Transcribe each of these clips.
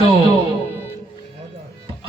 તો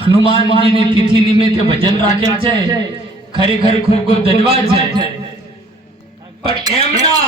હનુમાનજીની તિથિ નિમિત્તે ભજન રાખેલ છે, ખરેખર ખૂબ ખૂબ ધન્યવાદ છે. પણ એમના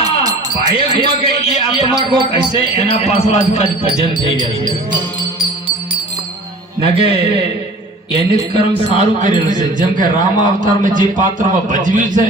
ભાયકમાં કે એ આત્મા કોક હશે એના પાછળ આજ ભજન થઈ ગયા છે. નગે એની કર્મ સારું કરેલું છે. જેમ કે રામ અવતારમાં જે પાત્રમાં ભજવ્યું છે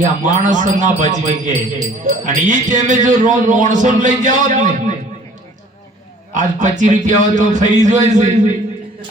એ આ માણસ ના ભજવી કે, અને એ તેમે જો રોજ માણસો લઈ જાઓ ને આજ 25 રૂપિયા હોય તો ફરી જોઈ છે,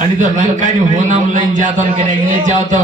અને તો લંકાની હોનામ લઈને જાતા ને કે જાવ તો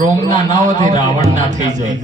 રોમના ના હોતી રાવણ ના થઈ જાય.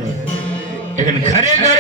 ખરેખર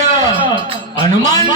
હનુમાન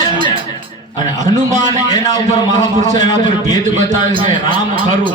અને હનુમાન એના ઉપર મહાપુરુષો એના ઉપર ભેદ બતાવે છે. રામ ખરું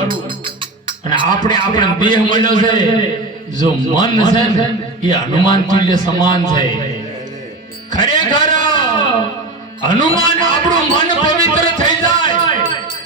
અને આપણે દેહ મળ્યો છે, જો મન છે ને એ હનુમાન તુલ્ય સમાન છે. ખરેખર હનુમાન આપણું મન પવિત્ર થઈ જાય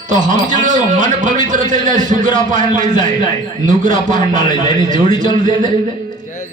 તો સમજી લો, મન પવિત્ર થઈ જાય સુગરા પાહન લઈ જાય, નુગરા પાહન ના લઈ જાય. એની જોડી ચાલુ દે દે.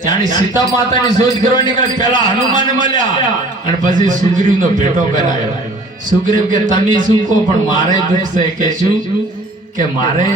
જાણે સીતા માતાની શોધ કરવા નીકળે પેલા હનુમાન મળ્યા અને પછી સુગ્રીવનો ભેટો કરાયો. સુગ્રીવ કે તમે શું કહો, પણ મારે દુઃખ છે કે શું કે મારે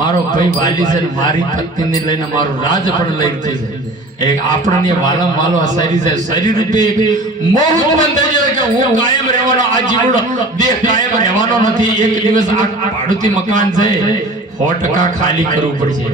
મારો ભાઈ વાલી છે, મારી પત્નીને લઈને મારું રાજ પણ લઈ છે. એક આપણને વાલમ વાલો શરીર છે, શરીર રૂપે મોહ ઉત્પન્ન થઈ જાય કે હું કાયમ રહેવાનો, આ જીવડો દેહ કાયમ રહેવાનો નથી. એક દિવસ આ ભાડુતી મકાન છે 100% ખાલી કરવું પડશે.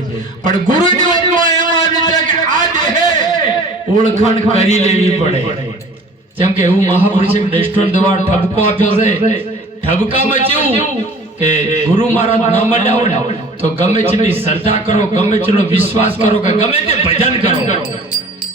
પણ ગુરુની વાતમાં એમ આવી છે કે આ દેહે ઓળખાણ કરી લેવી પડે. જેમ કે એવું મહાપુરુષે દૃષ્ટાંત દ્વારા ઠપકો આપ્યો છે. ઠપકામાં કેવું કે ગુરુ મહારાજ ન મળ્યા હોય તો ગમે તેટલી શ્રદ્ધા કરો, ગમે તેટલો વિશ્વાસ કરો, કે ગમે તે ભજન કરો.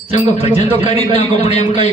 જેમ કે ભજન તો કરી જ નાખો, પણ એમ કઈ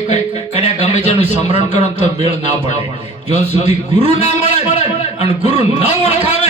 કર્યા ગમે તેનું સ્મરણ કરો તો મેળ ના પડે. જ્યાં સુધી ગુરુ ના મળે અને ગુરુ ન ઓળખાવે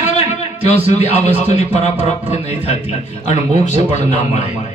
ત્યાં સુધી આ વસ્તુની પરાપ્રાપ્તિ નહીં થતી અને મોક્ષ પણ ના મળે.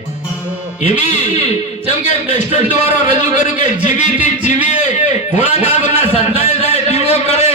એવી જેમ કે દૃષ્ટાંત દ્વારા રજૂ કર્યું કે જીવીતી જીવીએ ભોળાનાથના શ્રદ્ધાએ જાય, દીવો કરે,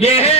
બેહે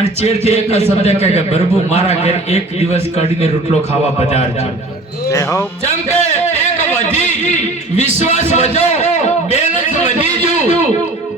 અને ચેડથી એક જ શબ્દ કહે કે પ્રભુ મારા ઘેર એક દિવસ કઢીને રોટલો ખાવા પધારજો. જેમ કે એક વધી વિશ્વાસ વધો, બેલેન્સ વધી ગયું.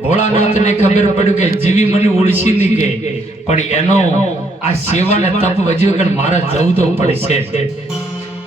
ભોળાનાથને ખબર પડ્યું કે જીવી મને ઓળખી નહીં કે, પણ એનો આ સેવાને તપ વધ્યો કે મારા જવું તો પડશે.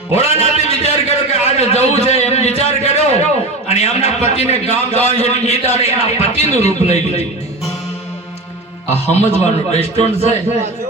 ભોળાનાથે વિચાર કર્યો કે આજે જવું છે, એમ વિચાર કર્યો અને એમના પતિને ગામ જવાનું છે. એ દાડે એના પતિનું રૂપ લઈ લીધું. આ સમજવાનું દૃષ્ટાંત છે,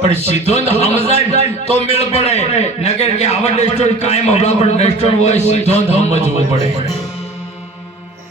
પણ સીધો જ સમજાય તો મેળ પડે. નગર કે આવા દૃષ્ટાંત કાયમ હમણાં પણ દૃષ્ટાંત હોય, સીધો જ સમજવું પડે.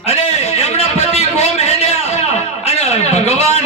અને એમના પતિ ગોમ હેડ્યા અને ભગવાન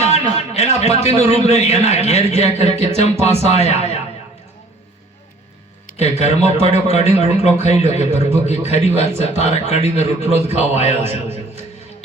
એના પતિનું રૂપ લઈને એના ઘેર ગયા કરે કે ચંપાસા આયા કે ઘરમાં પડ્યો કઢીનો રોટલો ખાઈ લો. કે પ્રભુ કે ખરી વાત છે, તારા કઢીનો રોટલો જ ખાવા આવ્યો છે.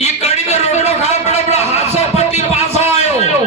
ઈ કઢીનો રોટલો ખાવા પેલો હાસો પતિ પાછો આવ્યો.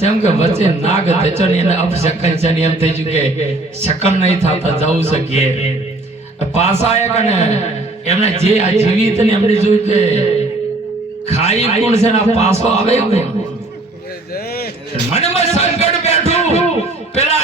જેમ કે વચ્ચે નાગ દચન એને અપશકન છે, એમ થઈ ગયું કે શકન નહીં થતા જવું છે ઘેર. પાછા આવ્યા કે એમને જે આ જીવિત ને એમને જોયું કે ખાઈ કોણ છે ને પાછો આવે કોણ. મને સંકટ બેઠું. પેલા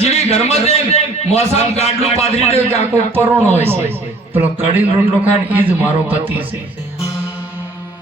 જીવી ઘરમાં જઈને મોસમ ગાડલું પાથરી દે કે આખો પરોણો હોય છે. પેલો કઢીનો રોટલો ખાય ઈ જ મારો પતિ છે.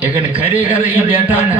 એકને ખરેખર ઈ બેઠા ને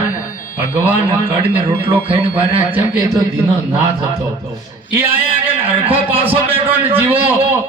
ભગવાન કઢીને રોટલો ખાઈને બાર્યા. જેમ કે તો દીનો ના થતો. ઈ આયા કે હરખો પાછો બેઠો ને જીવો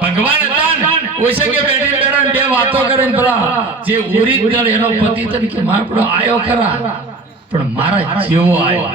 ભગવાન હતા ને ઓછે કે બેઠી બેઠા બે વાતો કરીને પેલા જે ઓરિજિનલ એનો પતિ તરીકે મારો આયો ખરા, પણ મારા જેવો આયો.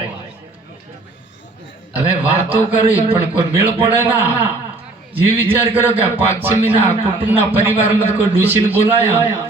હવે વાતો કરી પણ કોઈ મેળ પડે ના. જે વિચાર કર્યો કે પાક્ષમીના કુટુંબના પરિવારમાં કોઈ ડોશીને બોલાયા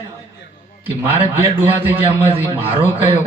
કે મારે બે ડોહા થઈ ગયા, આમાંથી મારો કયો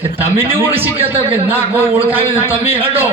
કે તમે નહીં ઓળખી કહેતો કે ના કોઈ ઓળખાવી તો તમે હડો.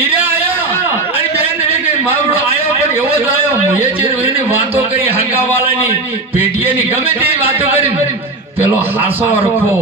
ઈરે આયા અને બેન કે મારો આયો પણ એવો જ આયો. મુએ જે એની વાતો કરી હગાવાળાની પેઢીએની ગમે તેવી વાતો કરી. પેલો હાસો રખો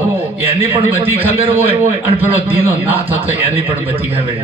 એની પણ બધી ખબર હોય અને પેલો દીનો ના થતો એની પણ બધી ખબર.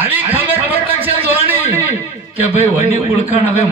આવી ખબર પડતક છે જોવાની કે ભાઈ વની ઓળખાણ હવે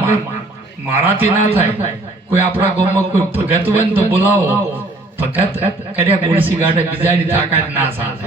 મારાથી ના થાય. કોઈ આપણા ગામમાં કોઈ ભગત હોય ને તો બોલાવો. ભગત કર્યા ગોળસી ગાડે બીજાની તાકાત ના સાલે.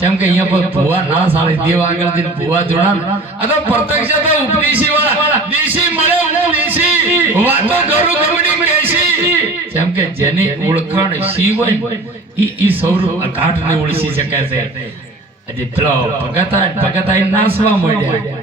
જેમ કે અહીંયા પર ભુવા ના સાલે, દેવ આગળ જઈને ભુવા જોડા. આ તો પ્રત્યક્ષ તો ઉપદેશી વાળા દેશી મળે હું દેશી વાતો કરું ગમડી કેસી. જેમ કે જેની ઓળખાણ શિવ હોય ઈ સૌર ઘાટ ને ઓળખી શકે છે. હજી પેલો ભગત આઈ નાસવા માંડ્યા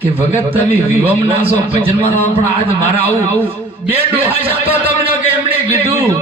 કે ભગત તમે વિવમ નાસો ભજનમાં પણ આજ મારા આવું બે ડોહા તો તમને કે એમણે કીધું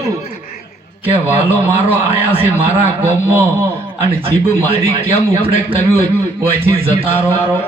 કે વાલો મારો આયા છે મારા ગોમમાં અને જીભ મારી કેમ ઉપડે તમે ઓયથી જતા રહો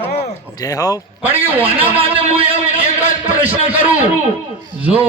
જય હો પણ કે ઓના માટે હું એમ એક જ પ્રશ્ન કરું જો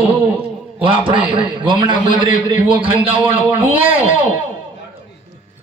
આપણે ગોમના ગોદરે કૂવો ખંડાવણ કૂવો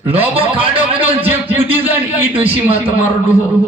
લોબો ખાડો બધો જે કૂદી જાય ને ઈ ડોશીમાં તમારો ડોહો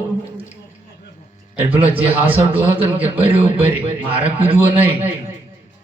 એટલે જે હાસર ડોહો હતો ને કે બરોબર મારે કૂદવો નહીં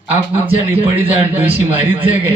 આ કૂદ્યા ની પડી જાય ડોશી મારી જ છે કે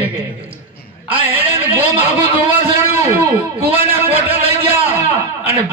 આ હેડે ગોમ આખું કૂવા સડ્યું કૂવાના કોટા લઈ ગયા અને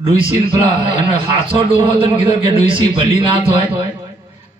ડોશી ને પેલા એને હાસો ડોહો હતો ને કીધું કે ડોશી ભલી ના થાય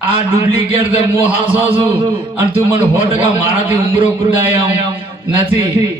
આ ડુપ્લિકેટ તો મો હાસો છું અને તું મને 100% મારાથી ઉમરો કુદાય આમ નથી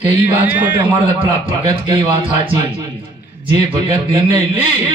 કે ઈ વાત કોટે અમારે પેલા ભગત કે ઈ વાત સાચી જે ભગત નિર્ણય લી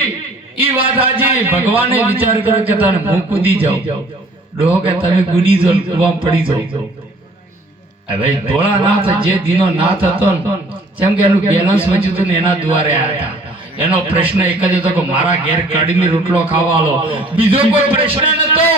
ઈ વાત સાચી ભગવાને વિચાર કર્યો કે તને હું કૂદી જાઉં ડોહો કે તમે કૂદી જાઓ કુવામાં પડી જાઓ હવે ભોળા નાથ જે દીનો નાથ હતો ને જેમ કે એનું બેલેન્સ વચ્યું હતું ને એના દ્વારે આવ્યા હતા એનો પ્રશ્ન એક જ હતો કે મારા ઘેર કડીની રોટલો ખાવાલો બીજો કોઈ પ્રશ્ન નતો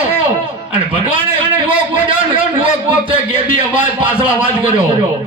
અને ભગવાને કૂવો ખોદ્યો ને કૂવો ખોદતે ગેબી અવાજ પાછળ અવાજ કર્યો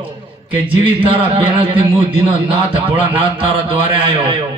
કે જીવી તારા બેનથી મુ દીનો નાથ ભોળા નાથ તારા દ્વારે આવ્યો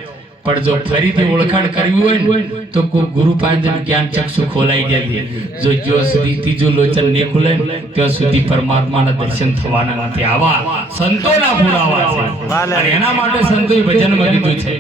પણ જો ફરીથી ઓળખાણ કરવી હોય ને તો કોઈ ગુરુ પાસે જ્ઞાન ચક્ષુ ખોલાઈ જાય જો જ્યાં સુધી ત્રીજું લોચન ને ખુલે ત્યાં સુધી પરમાત્માના દર્શન થવાના નથી આવા સંતોના પુરાવા છે અને એના માટે સંતોએ ભજનમાં કીધું છે